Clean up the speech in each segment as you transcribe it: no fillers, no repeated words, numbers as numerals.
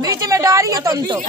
बीच में डाली है तुम तो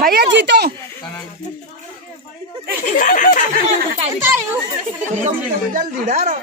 भैया जीतो जल्दी डालो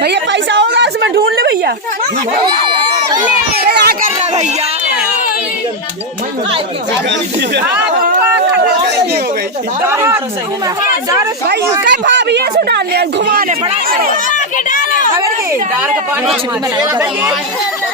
भैया पैसा होगा उसमें ढूंढ ले भैया क्या कर रहा भैया भाभी ये सु डाल घुमाने पड़ा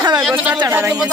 हमें गुस्सा चढ़ा रही है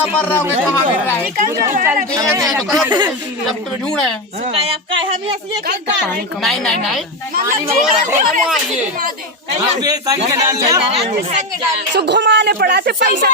घुमाने पड़ा थे पैसा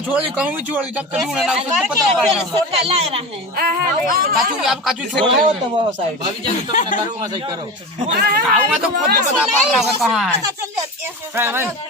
छोड़ी कहूँ भी छोड़ी जब तक ढूंढना पता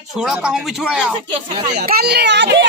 छोड़ा कहूँ भी छोड़ा कल आधे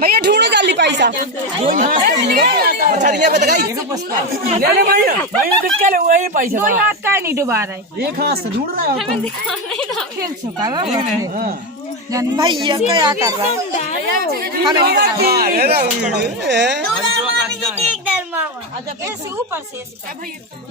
भैया ढूंढो जल्दी पैसा वही पैसा दो हाथ का नहीं डुबा रहा है एक हाथ से ढूंढ रहा है भैया क्या कर रहा है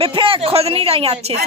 फेंक खोद नहीं रही अच्छे से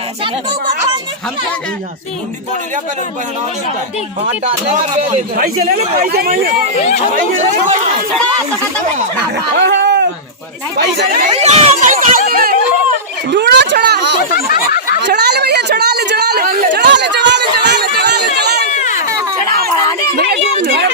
पैसे ले लो पैसे ढूंढो छड़ा ले भैया छड़ा ले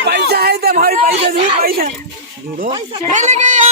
पैसा है तो भाई पैसा मिल गया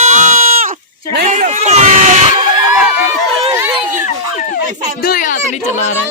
दो हाथ नहीं चला रहा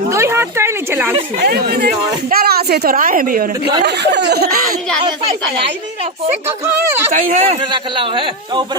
दो हाथ का ही नहीं चला डरा से थोड़ा है भी और सही है रख ला है ऊपर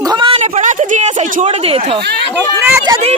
घुमाने पड़ा था जी ऐसे ही छोड़ दे तो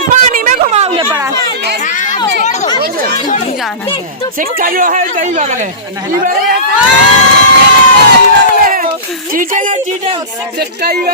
पानी में घुमाने पड़ा सिक्का जो है सही बात है चीटे सिक्का ही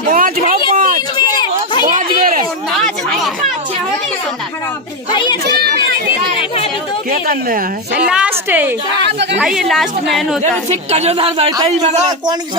पाँच क्या करना है लास्ट है ये लास्ट मैन होता है सिक्का जो कौन नहीं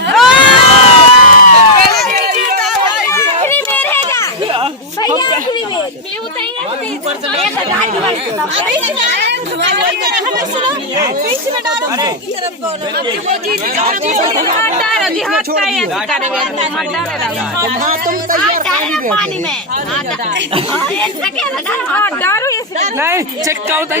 चक्का होता है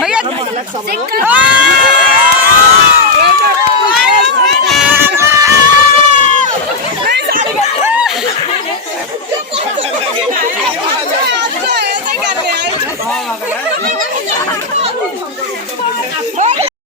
भैया